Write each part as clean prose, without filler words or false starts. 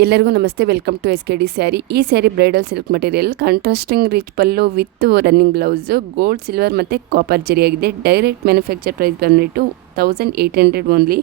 ಎಲ್ಲರಿಗೂ ನಮಸ್ತೆ, welcome to SKD sari. ಈ sari bridal silk material, contrasting rich pallu with running blouse, gold, silver ಮತ್ತು copper ಜರಿಯಾಗಿದೆ. ಡೈರೆಕ್ಟ್ ಮ್ಯಾನುಫ್ಯಾಕ್ಚರ್ ಪ್ರೈಸ್ ಬಂದುಬಿಟ್ಟು 1800 ಓನ್ಲಿ.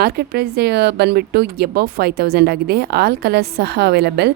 ಮಾರ್ಕೆಟ್ ಪ್ರೈಸ್ ಬಂದುಬಿಟ್ಟು ಎಬವ್ 5000 ಆಗಿದೆ. ಆಲ್ ಕಲರ್ಸ್ ಸಹ ಅವೈಲಬಲ್.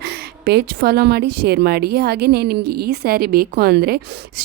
ಪೇಜ್ ಫಾಲೋ ಮಾಡಿ, ಶೇರ್ ಮಾಡಿ. ಹಾಗೆಯೇ ನಿಮಗೆ ಈ ಸ್ಯಾರಿ ಬೇಕು ಅಂದರೆ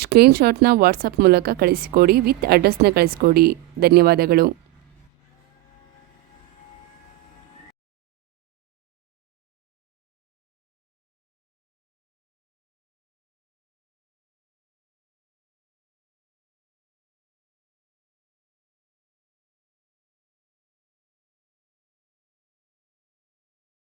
ಸ್ಕ್ರೀನ್ಶಾಟ್ನ ವಾಟ್ಸಪ್ ಮೂಲಕ ಕಳಿಸಿಕೊಡಿ, ವಿತ್ ಅಡ್ರೆಸ್ನ ಕಳಿಸ್ಕೊಡಿ. ಧನ್ಯವಾದಗಳು.